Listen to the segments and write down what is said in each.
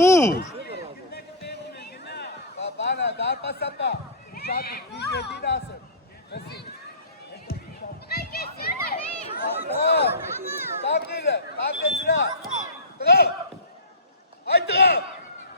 Ուր։ Բանա, դարպասապա, շատի, դիժետին ասր, լսի։ Տակնիրը, տակնեցրա, տղա, այդ տղա,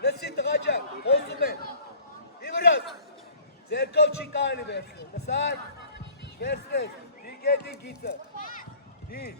լսի տղա ջան, խոսում են, իվրաս, ձերքով չի կարելի վերցնել, լսայ, վերցնես, դիգետին գիծը, դիր,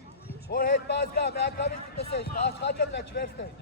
որ հետ բազգա, միակամից կտսես, աշխաճակնա չվերցնես,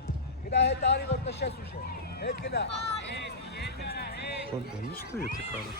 գնա հետ արի, որ տշես ուշը, հետ գնա։ Ինչ դու եթե կարը։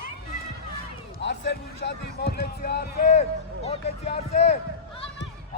Արսեն ուշադի, մոտեցի Արսեն, մոտեցի Արսեն,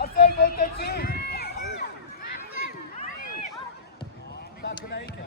Արսեն մոտեցի։ Դա գնայիք է,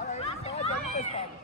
արա էլիս տղա ջանի պես տալի։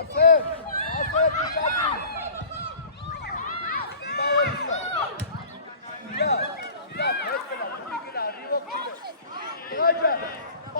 Արսեն, Արսեն ուշադի։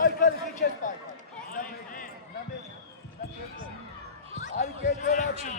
Պայքարը քիչ ես պայքար։ Արի կետոր աչի։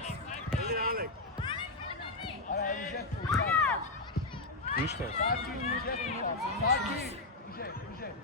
Արա ուժեք ուժակ։ Ինչ է։ Սարքի ուժեք ուժակ։ Սարքի ուժեք։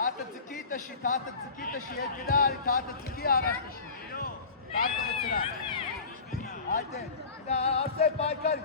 Թատը ձկի տշի, հետ գնա արի թատը ձկի առաջ տշի։ Թատը վծրա։ Այդ է, արսեն պայքարի։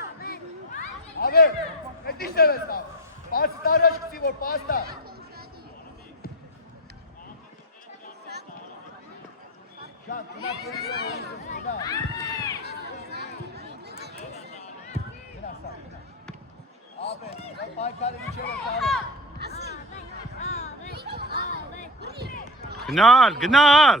Գնալ։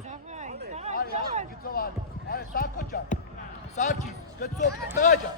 Սարքի, գծով, տղա ջան,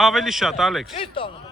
Ավելի շատ, Ալեքս։ Ինչ տանում,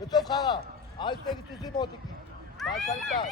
գծով խաղա, այստեղից ուզի մոտիկի, պայքարի տար,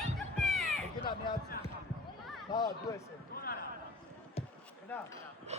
գնա միացի, խաղա, դու ես էլ,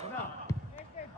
գնա,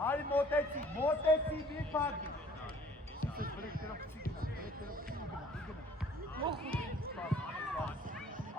արի մոտեցի, մի պարդի, սիսես բրեկտերով կցի գնա,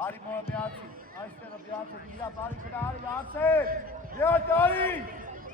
արի միացի, այստեղը միացի, իրա բարի գնա, արի միացել,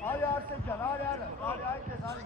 արի Արսեն ջան, արի այդ ես, արի։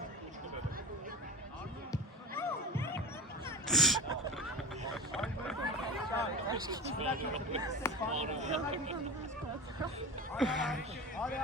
Արի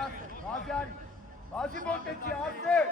Արսեն, բազի մոտեցի, Արսեն։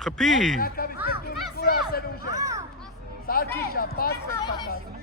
Խփի։ Սարքիչա,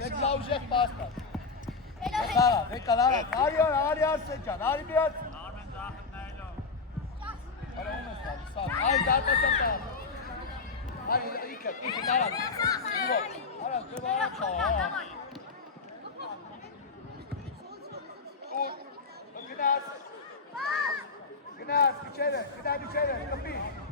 դեկլա ուժեղ պաստա։ Արի Արսեն ջան, արի միած։ Արի դատասապա։ Արի իքը դարան։ Արա դվարա չա։ Գնաց, իջերը, կպի։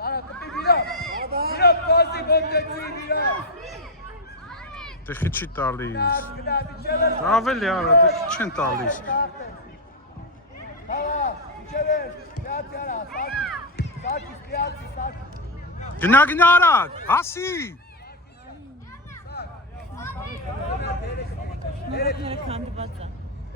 Արա կպի վիրա պասի մոտեցի վիրա։ Դե խիչի տալիս։ Ավելի արա, դե խիչ են տալիս։ Հալա, իջերը, միացի արա, սարքի, սարքի։ Գնա արագ, հասի։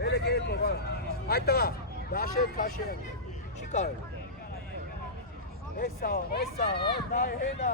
Երեք ով, այդ տղա, դաշեր, քաշեր, չի կարող։ Էսա, նայ հենա։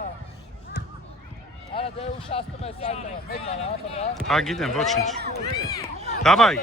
Արա դե ուշացնում ես այդ տղա, մեկ արա, ապրա։ Հա գիտեմ, ոչինչ։ Դավայ։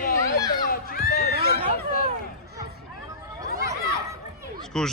Զգուշ։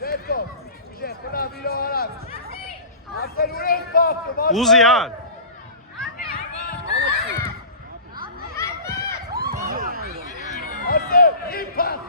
Ձերքով, իժեր, խնա վիրո արած։ Արսեն ուրենք բաղթում, Ուզի ալ։ Արսեն, իմ պաղթ։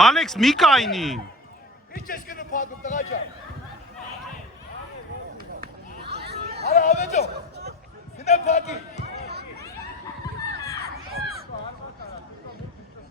Ալեքս մի կայնի։ Ինչ ես գնում փակում տղա ջան։ Արա ավեջո։ Գնա փակի։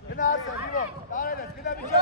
Գնա ասա, հիվո, տարել ես, գնա միջև։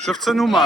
Շվցնում է։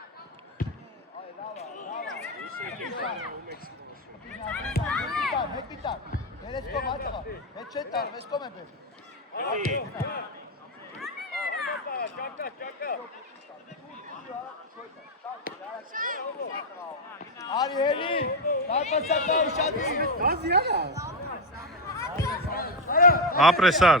Ապրեսար։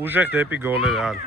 Ուժեղ դեպի գոլեր ալ։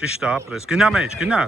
Ճիշտ է, ապրես։ Գնա մեջ, գնա։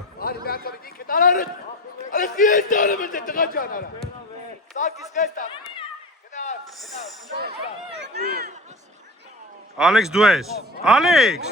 Ալեքս դու ես։ Ալեքս։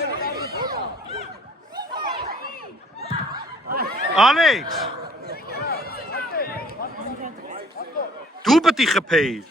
Ալեքս։ Դու պետք է խփեիր։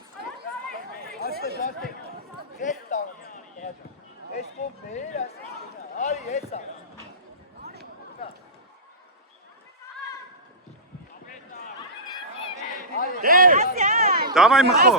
Давай, Махо.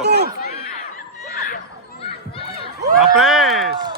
Апрес.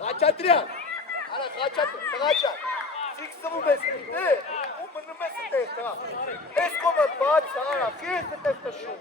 Խաչատրյան, արա խաչատր, տղաչա, սիքսվում ես ու մնում ես տես տղա, ես կոմը բաց, արա, կես տես տշում,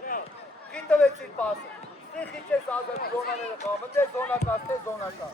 խին տվեցին պասը, ստեղ խիչ ես ազար զոնաները խամը, տես զոնակա,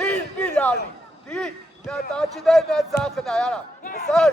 լիր ալի, դիտ, նա տաչի դայ նա ձախն այ, արա, նսար,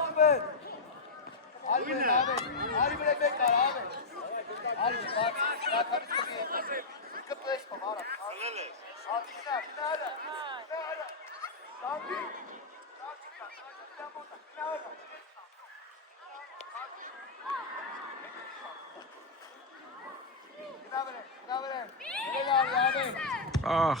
Ախ,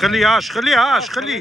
խլի հաշ, խլի հաշ, խլի։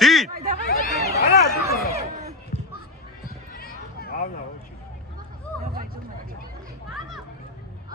Դիտ։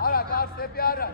Արա, գար, սեպի արա,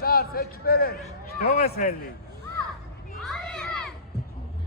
ճար, սետ չպերեր։ Չթող ես հելնի։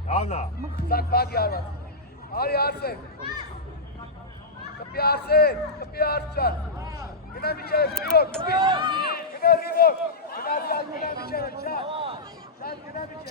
Լավնա։ Սակ բագի արված։ Արի արսեն։ Կպի արս ճար։ Գնա միջև, ռիվոր, կպի։ Գնա ռիվոր։ Գնա միջև, ճար։ Ճար, գնա միջև։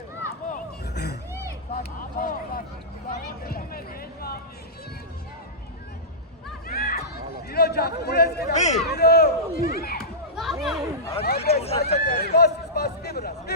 Իրո ճար, ուր ես գնա։ Իրո։ Սպասի, մի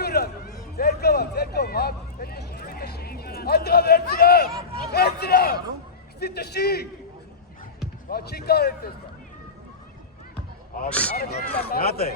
վրաս, ձերկով, անդրա վերցրա, կստի տշի, չի կարել տեսնա, Նատ է։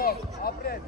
ապրեն,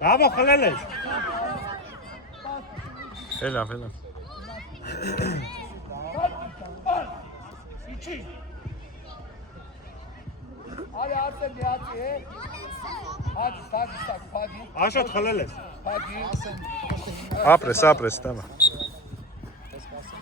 Դավո խլել ես։ Հելավ։ իչի, Արի արսեն միացի է, հագի, Աշոտ խլել ես։ հագի, Ապրես, տամա։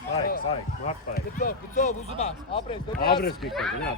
Սայ, մարդ պայ։ գծով, ուզում աս, ապրես, Աբրես պիկը, գնավ։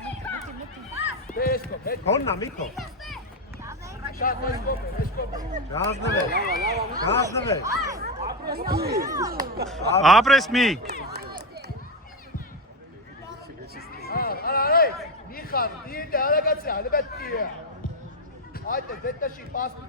տեսքով, հետ, Կոննա միքո։ շատ էսկոպ է, Գազնվեր։ Ապրես մի։ Արայ, մի խան, դիրդը հարագացրի, հալբետ դիրը, այդ է, դետաշի, պասը,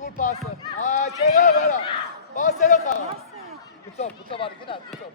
տուր պասը, չեղը վարա, պասերը խաղա, գծով, արի, գնա, գծով,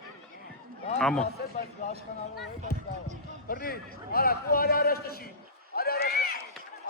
Ամո։ բրդի, արա, կու արի արաշ տշի,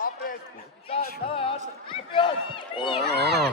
ապրես, դա, ասը, կպիոտ, Օրա։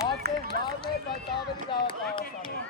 Ատեն լավն է, բայց ավելի լավ կաղասան է։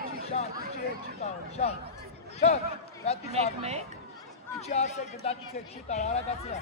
Իչի շատ, իչի հետ չի կարող, շատ, գատի շատ։ Իչի արսել գդակից հետ չի կարող, հարագացիա։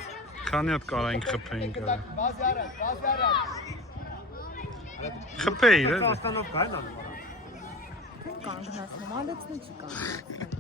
Քանի հատ կարայինք խփեինք։ Բազի առաջ։ Խփեի, է։ Ստանով կա են անում։ Կանգնացնում, ալեցնի չի կանգնացնում։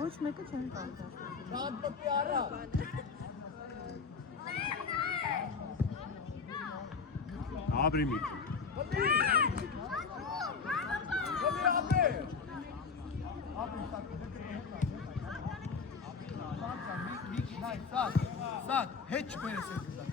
Ոչ մեկը չեն կանգնացնում։ Շատ պպի արա։ Աբրի միք։ Պպի ապե։ Ապե սակ, միքի նայ, սակ, հետ չպերես է գնդակ։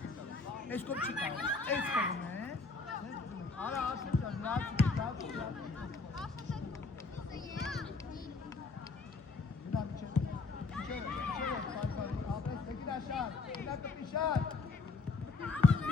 Ես կոպ չի կարող, ես կողում է։ Արա ասել ճար, միացի,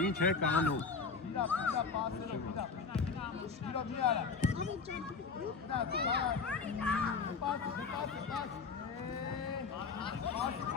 Ինչ է կանում։ Mira, páselo, mira. Mira, mira.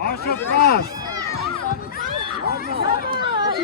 Աշոտ կաս։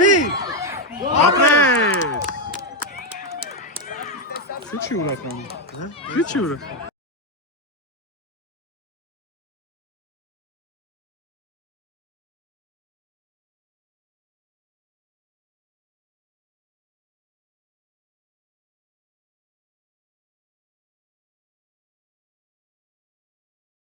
Մի։ Ապրես։ Ինչի ուրականում։ Ինչի ուրա։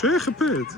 Չէ խփեց։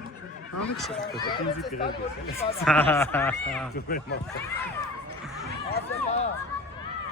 Ալեքսը խփեց։ Ինձի գրել ես։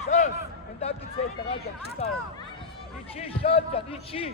Շան, ընդդակից հետ տղա ջան, չի կարող։ İçi Şamcan, içi.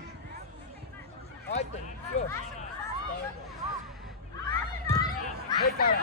Haydi, yok. Mekara.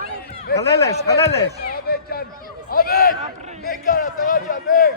Haleles, haleles. Ahmetcan. Ahmet. Mekara, Tağacan, Mek.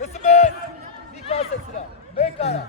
Nasıl Mek? Mekara sıra. Mekara.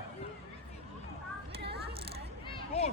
Dur.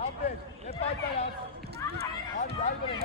Ahmet. Ne paylar? Hadi böyle ya.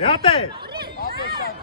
Jate! Ahmetcan,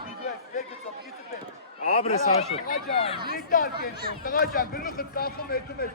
bekle çok. Gitme. Abre, Sašo. Tağacan, Niktan geçiyor. Tağacan, günlük kalkım etmez.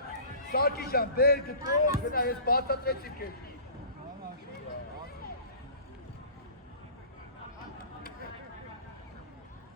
Sakican, belki to, gına es batat reçip geçiyor.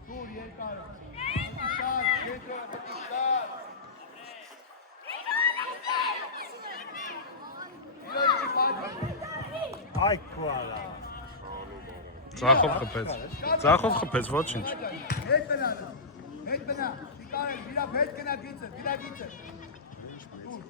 Dur yer kar. Atışlar, geçiyor atışlar. İleri bak. Ay koala. Ծախով խփեց։ Ծախով խփեց, ոչինչ։ Հետ բնա, դիկարել, վիրա հետ կնա գիծը, վիրա գիծը։ Դուր,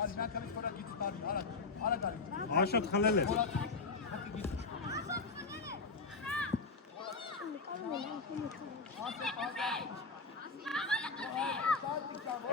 արի, նա կամից կորա գիծը տարի, արա տարի։ Աշոտ խլելես։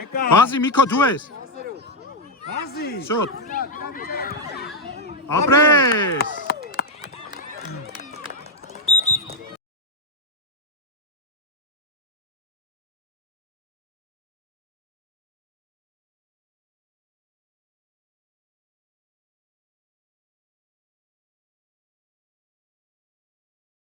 Եկա։ Բազի Միքո դու ես։ Բազի։ Շոտ։ Ապրես։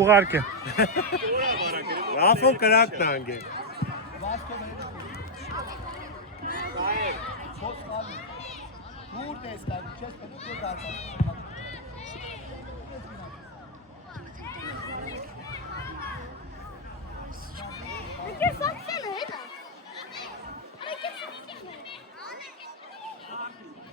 Ուղարկե։ Լավով կրակ տանգ է։ Դուր տեսնալ, չես պետք է դարձալ։ Եկե սակսել է հետա։ Եկե սակսել է։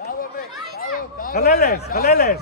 Դավո մեկ, դավո։ Խլելես, խլելես։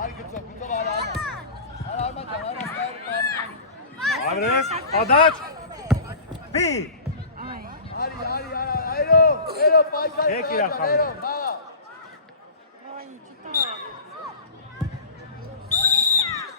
Արի գծով արա։ Արա ջան, Abrես, ադաչ։ Բի։ Արի, այրո, պայքարի։ Եկ իրա խաղը։ Այրո, մաղա։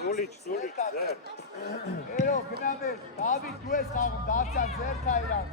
Սուլիչ, ձեր։ Այրո, գնամես, Դավիթ դու ես խաղում, դարձյալ ձեր կա իրանց։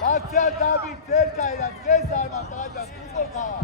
Դարձյալ Դավիթ ձեր կա իրանց, քեզ արման տղաճան, դու որ խաղա։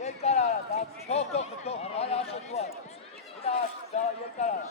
Երկար արա, դա թող, արա աշոտու արա։ Գնա երկար արա։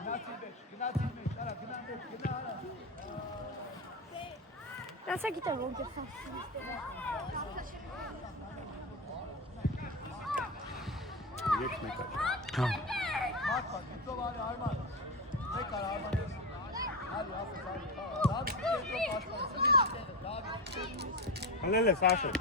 Գնացի մեջ, արա, գնա մեջ, գնա արա։ Դասա գիտեմ որ գեցա։ Եկ մեկա։ Հա։ Մատվա, գիտով արի արման։ Մեկ արա արման ես։ Արի, ասես, արի, Դավիթ կետով պաշպան, սնի դիտերը, Դավիթ։ Խլելես, Աշոտ։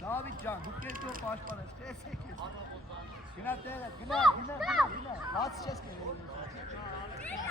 Դավիթ ջան, դու կետով պաշպան ես, տեսեք ես։ Գնա տերը, գնա, հաց չես կերել։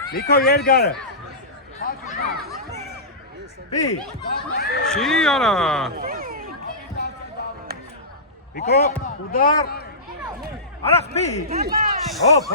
Նիկո երկարը։ Բի։ Չի արա։ Նիկո, ուդար։ Արախ բի։ Հոպ։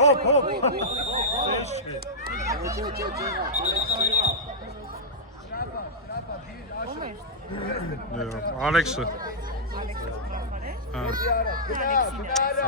Ալեքսը։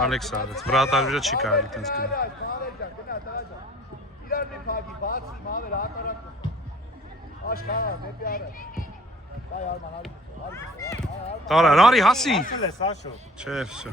Ալեքսը արեց։ Վրատարվիրա չի կարելի տենց գնա։ իրար մի փակի, բացի, մամեր, հատարակ աշխարհ, դեպի արա։ Դա արման, արի։ Տարա, արի հասի։ Ասելես, Աշոտ։ Չէ, վсё։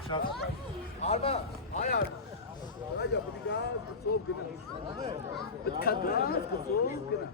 Արման, այ արման։ Ռաջա, պիտի գազ, գծով գնա։ Պետք է գազ, գծով գնա։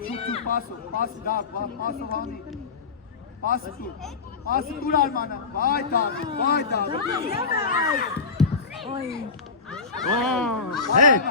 Շուտ պասը դար, պասը վանի։ Պասը դուր արմանը, վայ դար։ Հետ։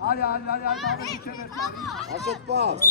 Արի, բավը դիչե մեր տանի։ Աշոտ պաս։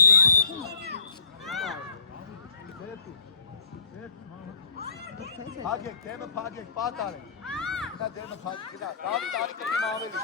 Փագեք, դեմը փագեք, պատ արեք։ Գնա դեմը փագեք, գնա, Դավիթ արի կտիմ ավելի։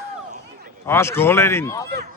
Աշ գոլերին։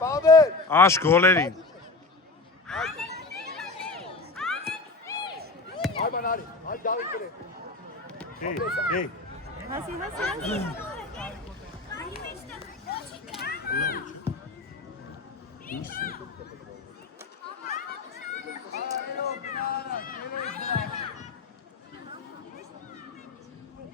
Բավեր։ Աշ գոլերին։ Hadi. Hadi daha yukarı. Hey, hey. Hasi, hasi, hasi.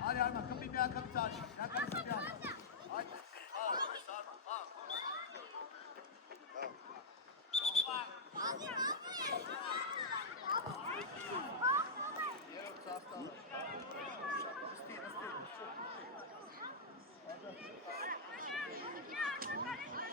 Hadi Arman, kapıyı bir ayakkabı taşı. Ayakkabısı bir ayakkabı. Hadi. Al, sarma, al.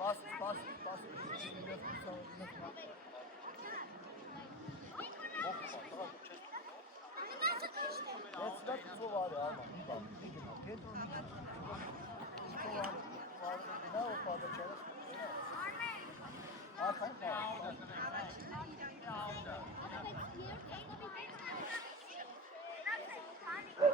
Bas. Pass. Pass.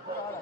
Bravo.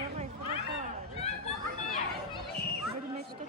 Давай, хватай. Говори, мечты.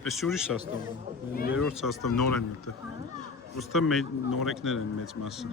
Այս ուրիշ սաստավ։ Երրորդ սաստավ նոր են մտը։ Ոստը նորեկներ են մեծ մասը։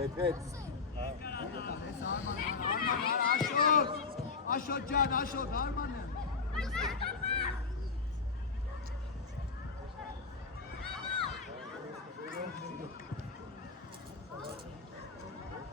Evet. Aşot can, aşot, Arman'ım.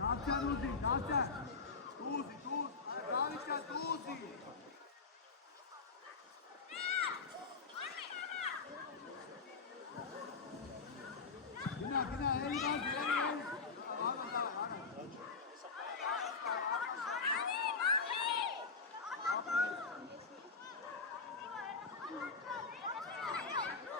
Nasıl Uzi, nasıl? Uzi, Ravica, Uzi. Bina, el gaz, el.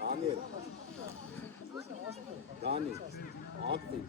Daniel. Daniel. Aktif.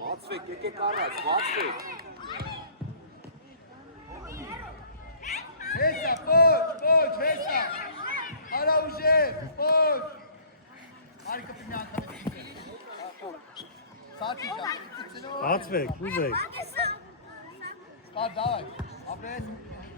Վացվեք, եկեք առաջ, վացվեք։ Հեսա, ոչ, հեսա։ Արա ուժեր, ոչ։ Արիկը պիմի անգամից ինքեր։ Սաչի շա, Բացվեք, ուզեք։ Ստար, դավայ, ապրես,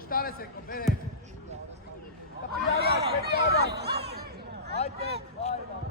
չտարես եկը, բերես։ Կպիարակ, կպիարակ։ Այդեք, վայ, վայ։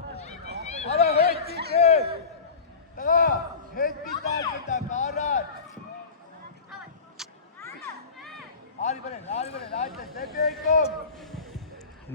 Արա հետ դիտես։ Տղա, հետ դիտար գտակ, առաջ։ Արի բրեն, այդեք, դեպի եկում։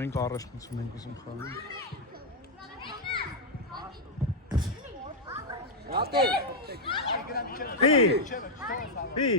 Մենք առաջնություն ենք ուզում խաղալ։ Հատել։ Պի։ Պի։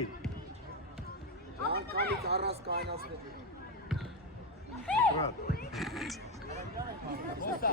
Անկամից առած կայնասնեք։ Ոստա։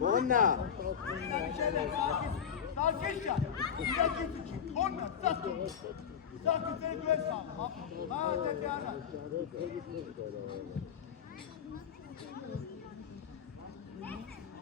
Բոննա։ Սարկեշկա, իրակետիչի, բոննա, սարկը ձեր դու ես սան, մա դեպի առաջ։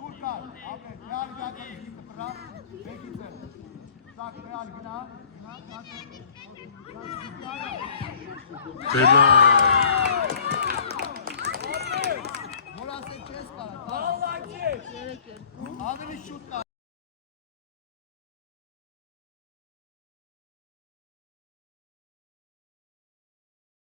Դուր կար, ապեր, ռեալ գատերի գիտը պրավ, բեկի ձեր։ Սակ ռեալ գնա, Տելա։ Մորասել չես կարա, ավելի շուտ կար։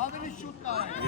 Ավելի շուտ կար։ Եկեք։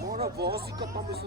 Մորա վազիկը տամ ես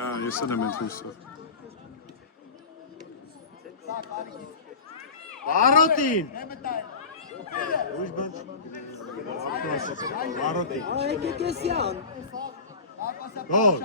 Ես եմ ընդհանրը։ Վարոտին։ Ուրիշ բան։ Վարոտին։ Գոլ։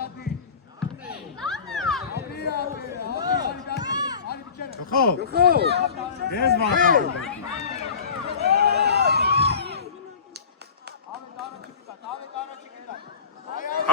Գխով։ Ես վախում։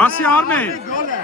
Ասի Արմեն։ Գոլ է։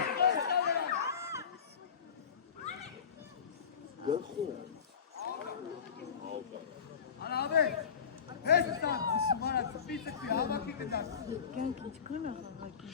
Կյանք ինչքան է խաղակի։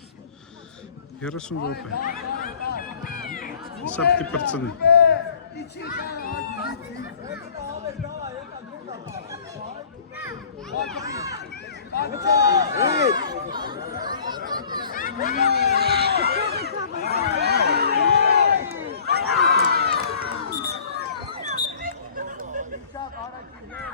30 րոպե։ Սա պիտի պրծնի։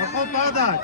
Գխով բադակ։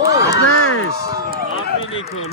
Ապնես։ Ապինիկոն։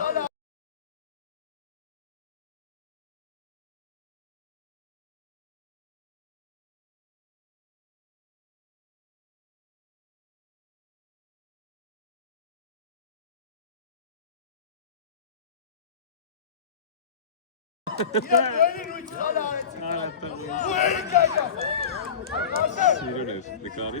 Սիրուն էր, նկարի։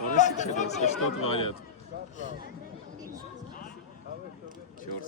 Որես իչել ես, հեշտոտ վարյատ։ 4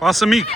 Պասմիկ։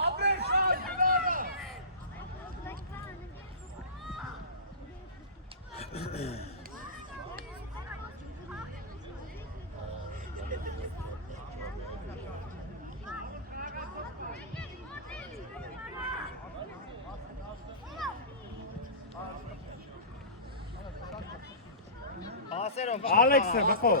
Ալեքսը գխով։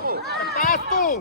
Տաստու։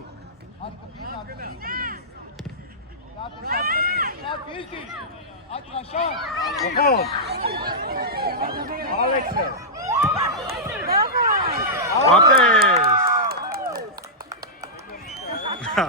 Գխով։ Ալեքսը։ Ապնես։ Հա։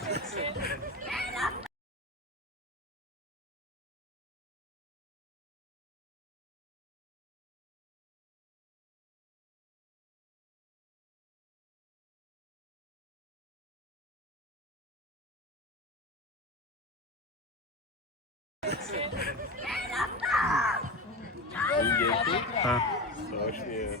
Սաշնի է։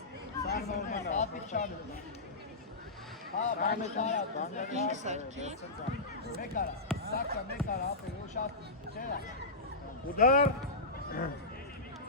Ուդար։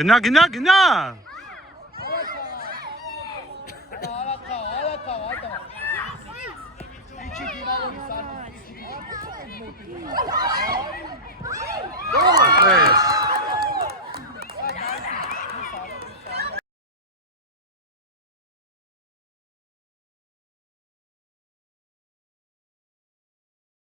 Գնա։ Ապնես։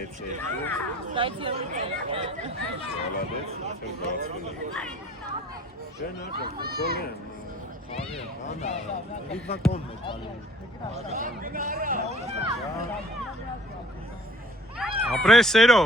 Էցե։ Դայցի Մալադեց, չեմ զորացվել։ Չեն ակը, գոլեն։ Լիգվա կոմ է տալու։ Ապրես սերո։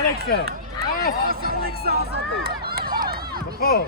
Ալեքսը։ Ալեքսը ազատ է։ Բխով։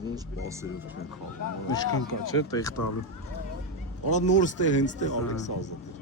Ոնց պասերով չեն խաղում։ Ինչքան կա չէ տեղ տալու։ Արա նորս տեղ հենց տեղ Ալեքսը ազատ էր։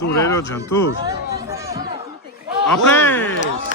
Տուր երո ջան, տուր։ Ապրես։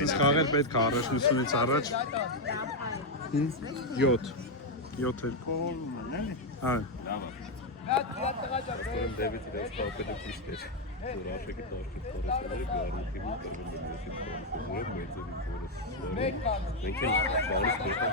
Իսկ խաղեր պետք է առաջնությունից առաջ 7 7 Կողում են, էլի։ այ Այսօր Դեվիդ իրաց տապերը ճիշտ էր։ Որ աշակի տաշկի փորձները գարունքի ու կրվելների փորձները մեծերի փորձ։ Մենք էլ շարժ պետք է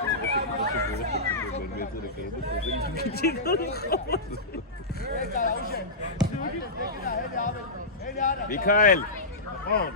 Միքայել Բխով։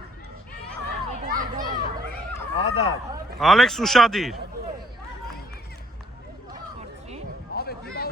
Ադակ։ Ալեքս ուշադիր։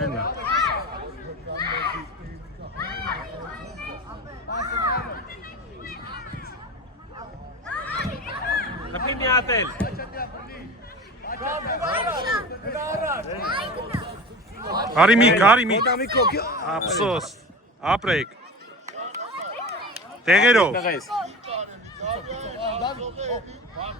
Մենա։ Նպի միատել։ Արիմիկ, արիմիկ։ Ափսոս։ Ապրեք։ Տեղերով։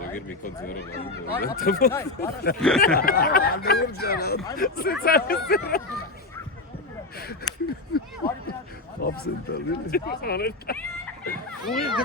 Ոգեր մի քան ձեռը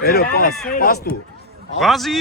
Էրո պաս դու։ Վազի։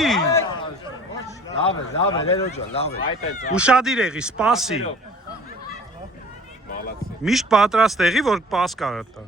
Լավ է, լերո ջան, լավ է։ Ուշադիր եղի, սպասի։ Մալացի։ Միշտ պատրաստ եղի, որ պաս կարա տա։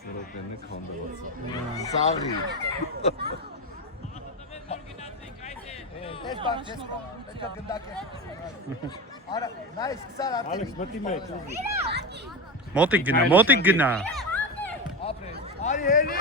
Սրոտենը քանդված։ Սաղի։ Տես բան, պետք է գնդակես։ Արա, նայ սկսար արդեն։ Ալեքս մտի մեջ, ուզի։ Մոտիկ գնա։ Ապրես։ Արի էլի,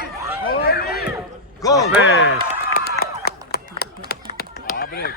էլի։ Գոլ։ Ապրես։ Աբրեք։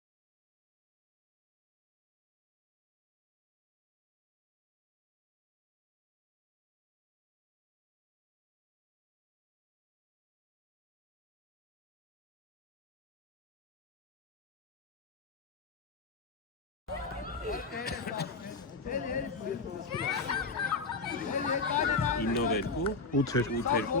Իննովերկու 8 8-2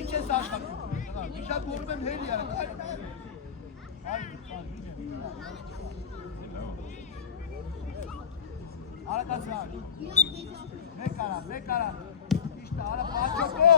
Ինչ ես աշխատում։ Իշակ որում եմ հելի արա։ Արա կացար։ Մեկ արա։ Իշտա, արա պաչոկո։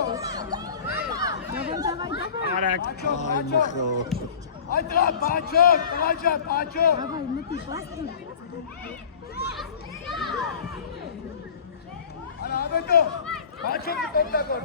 Արակ։ Այդ դրա պաչոկ, պաչոկ։ Արա ավետո, պաչոկը տոմտագոր։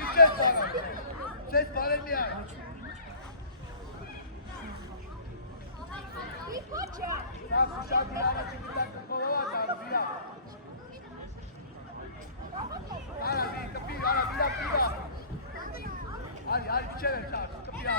Ինչ ես բանը։ Ձեզ բանել մի այ։ Սա խուշակի առաջի գիտակ կողովա տարը, վիրա։ Արա մի, կպի, արա վիրա։ Արի, քիչեր են շարժ, կպի ա։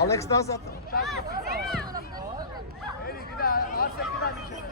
Ալեքսն ազատ։ Էլի գնա, արսեք գնա միջեր։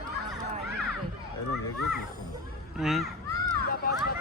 Էրոն եկեք մի խոմ։ Գնա բաշխատ։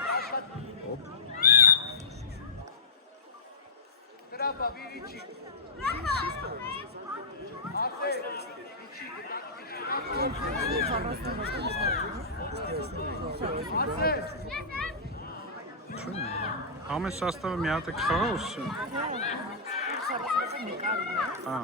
Տրապա, վիրիչի։ Արսեք, իչի, Արսեք։ Ամեն սաստավը մի հատ է կխաղա ուսում։ Հա։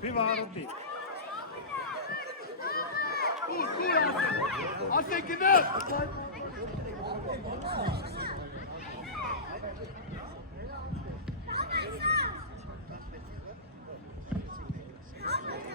Պիվարոտի։ Ասեք գնա։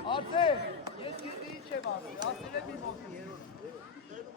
Արծե, ես գիտի ինչ եմ ասել, ասել եմ իմ ոտի երորը։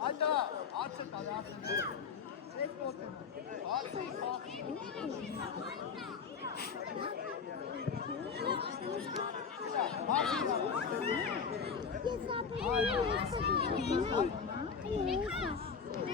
Այդա, արծը տալ, ասել եմ։ Ես ոտ եմ, արծի, խախի։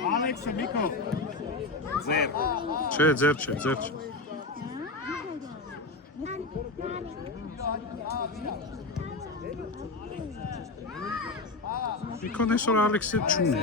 Ալեքսը Միկո։ Ձեր։ Չէ, ձեր չէ։ Միկոն այսօր Ալեքսը չունի։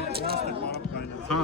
Հա։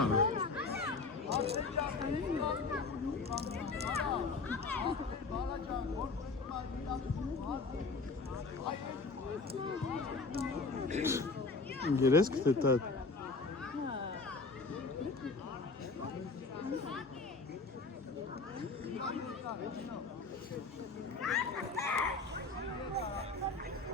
Երես կտետա։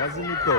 Razı Miko.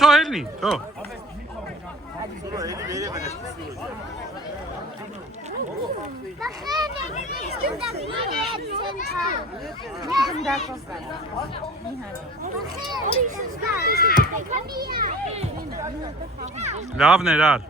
Թո ելնի, թո։ Լավն էր ար։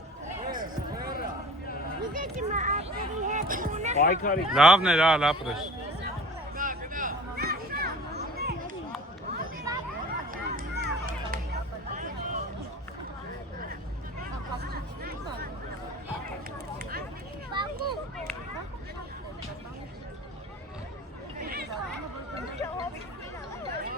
Պայքարի։ Լավն էր ար, ապրես։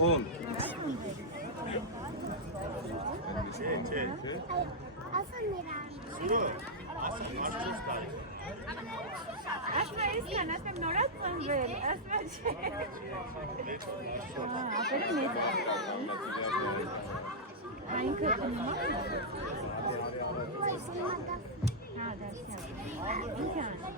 Gol.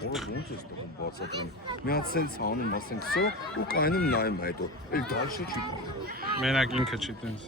Որը ոնց ես տղում բացատրեմ։ Մի հատ սենց անում, ասենք սո, ու կայնում նայում հետո։ Էլ դալշը չի կայնում։ Մենակ ինքը չի տենց։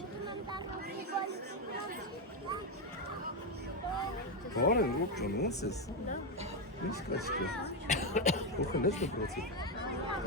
Բարը, Ռոբ ջան, ոնց ես։ Ինչ կացկը։ Ոխն ես դպրոցի։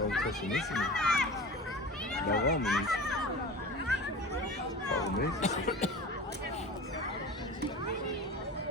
Աղթաշին ես իմ։ Լավ ամեն ինչ։ Աղում ես։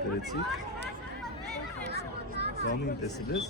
Գրեցիք։ Զամին տեսել ես։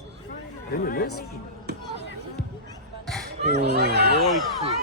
Հելել ես։ Ոյ քու։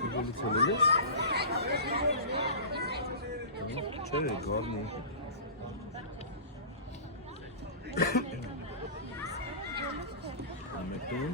Ուղղակի ցոլել ես։ Չէ, գարնի։ Ամետում։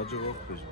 Աջողող բեր։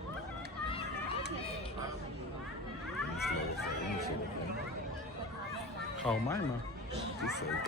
Խաղում այ մա։ Դիս այդ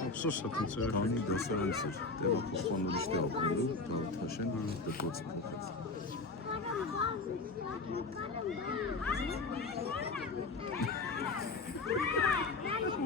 Ափսոս է տենց երեխա։ Քանի դասարանից էր, տեղափոխման ուրիշ տեղ ապրելու, Թաշեն դպրոցի փոխեց։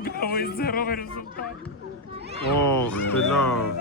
Bravo, è zero per risultato. Օհ, դե լավ։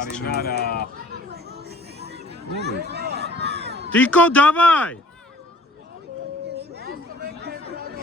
Marinara. Տիկո, դավայ։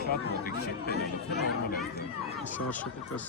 Շատ մոտիկ չի տենալից, նորմալ է դեմ։ Սարշակը կաս։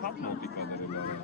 Շատ մոտիկ է դերել արել։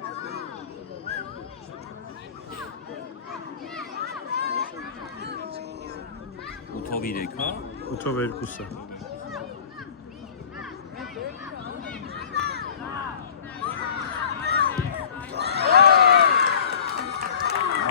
Ութով 3, հա։ 8-ով 2-ը։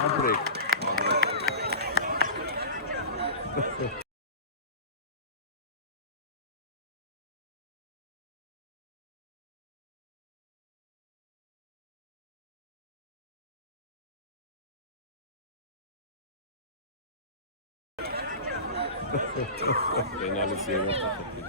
Աբրեք։ Պենալից երրորդը խփի։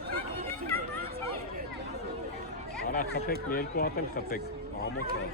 Արա խփեք, մի երկու հատ էլ խփեք։ Ամոթ է։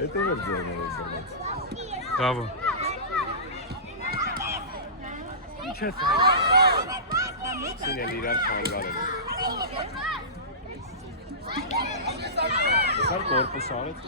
Հետո որ ձեռները զանաց։ Բրավո։ Ինչ ես այ։ Սինել իրար խանգարել։ Սար կորպուս արեց։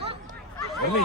Որի։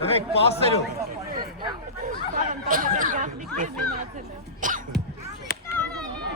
Դրեք պասերով։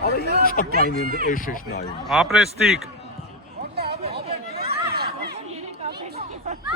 Արա ինչ ապայնին դե էշեշ նայում։ Ապրեստիկ։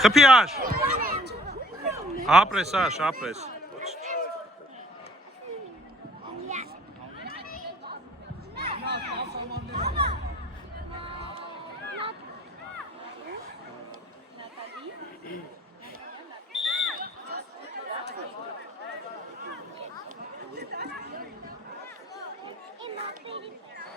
Խփի աշ։ Ապրես աշ, ապրես։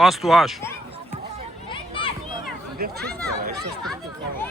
Պաստու աշ։ Դեռ չես կարա, ես ստուգ կարող։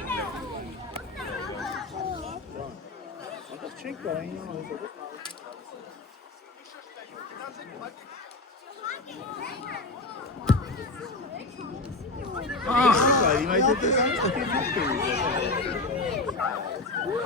Անդր չենք կարա ինը։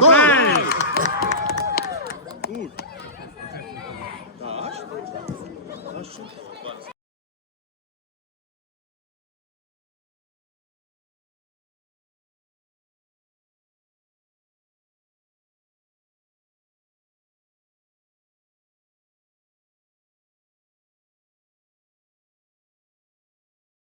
Ապրես։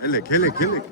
Հելեք։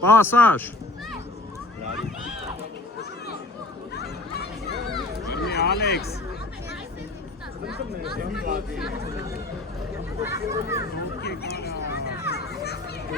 Պասաշ։ Ալեքս։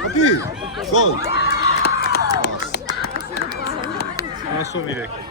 Ապի, գոլ։ 43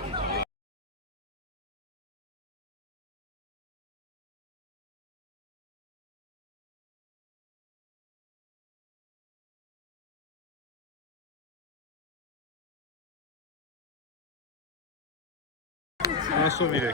43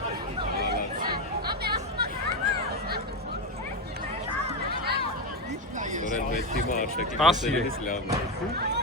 Որեն մեծ թիմը արշակի 13 լավն է։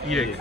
3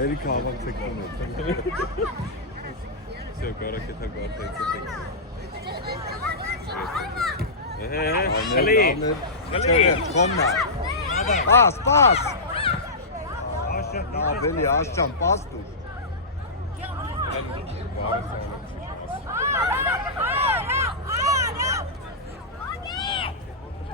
Երիքը ավակ թեկտում է։ Всё, կարակեթա գարտեցեք։ Խլի։ Կոննա։ Պաս։ Բելի, աշճան, պաս դու։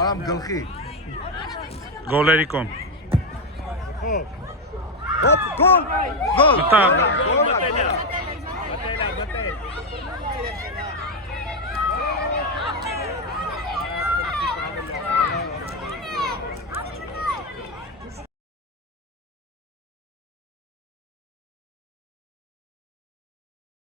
Արամ գլխի։ Գոլերի կոն Հոպ, գոլ։ Մտա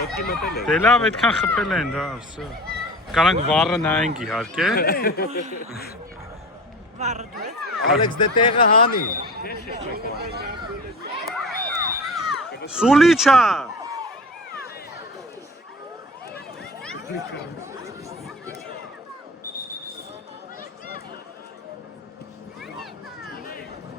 Ոտքի մտել է։ Դե լավ, այդքան խփել են, դա, վсё։ Կարանք վառը նայենք իհարկե։ Ալեքս դե տեղը հանի։ Սուլիչա։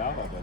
Լավ է դա։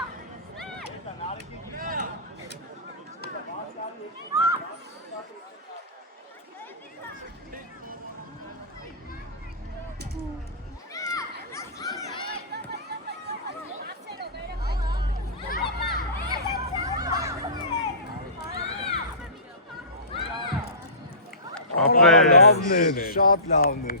Ապրես։ Շատ լավն էր։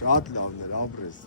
Շատ լավն էր, ապրես։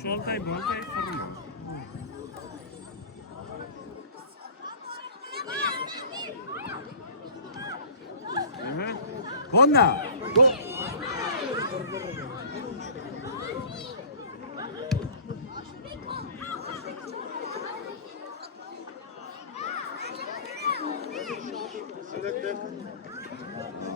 Շոլտայ բոլտայ ֆորմա։ Կոննա։ Գոլ։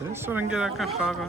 Դες օրենգերական խաղը։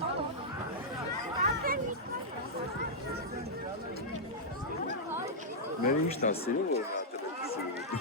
Մեր ինչ տասիրում որ հատել եք սիրում։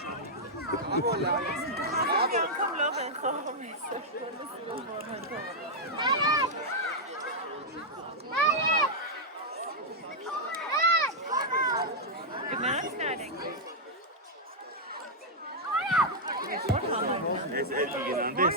Այս էլի գնանդ ես։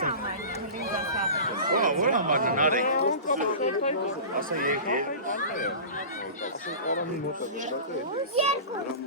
Որ համարն արեք։ Ասա եկե։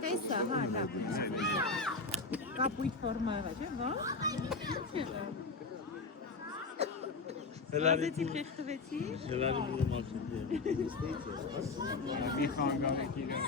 Տեսա, հա, լավ։ Կապույտ ֆորմայով է, չէ՞, ո՞չ։ Հլարեցի խեղտվեցի։ Հլարի բուրը մաշին։ Մի խանգարեք իրար։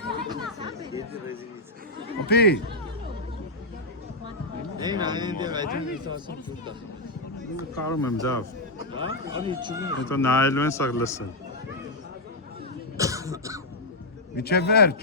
Ապի։ Այն դեր այդին ասում դուտա։ Կարում եմ ձավ։ Հա, անի չունի։ Հետո նայելու են սա լսեն։ Միջև վերջ։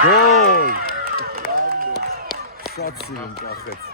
Գոլ։ Շատ սիրուն կախեց։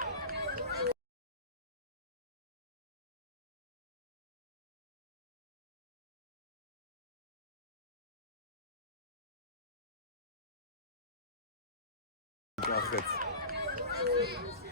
Կախեց։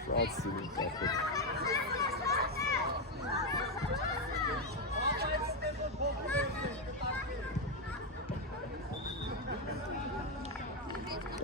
Շատ սիրուն կախեց։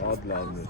Շատ լավն է։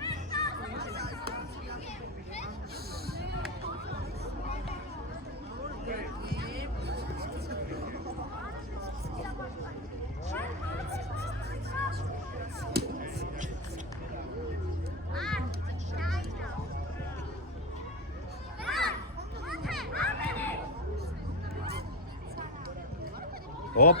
Հոպ։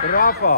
Տրաֆա։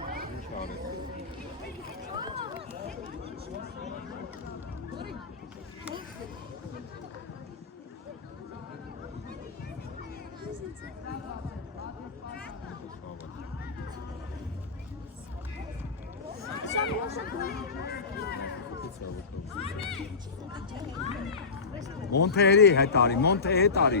Մոնթեերի հետ արի, Մոնթե հետ արի։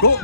Գոլ։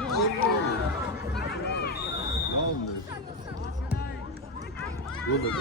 Գոլ։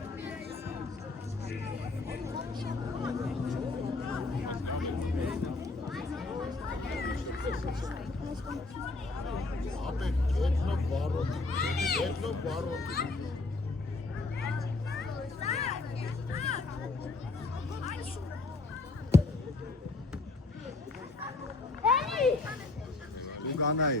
Ուգանայի։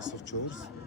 14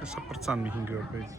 Հեսա պրծան մի 5 րոպեից։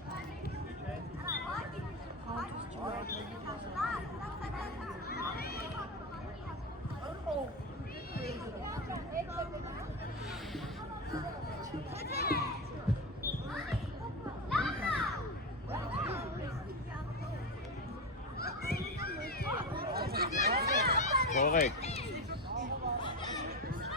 Թողեք։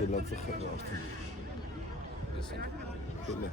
Սելացը խեղը արդեն։ Սելը։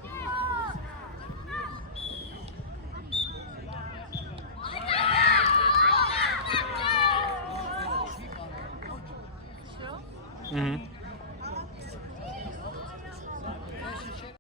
Ահա։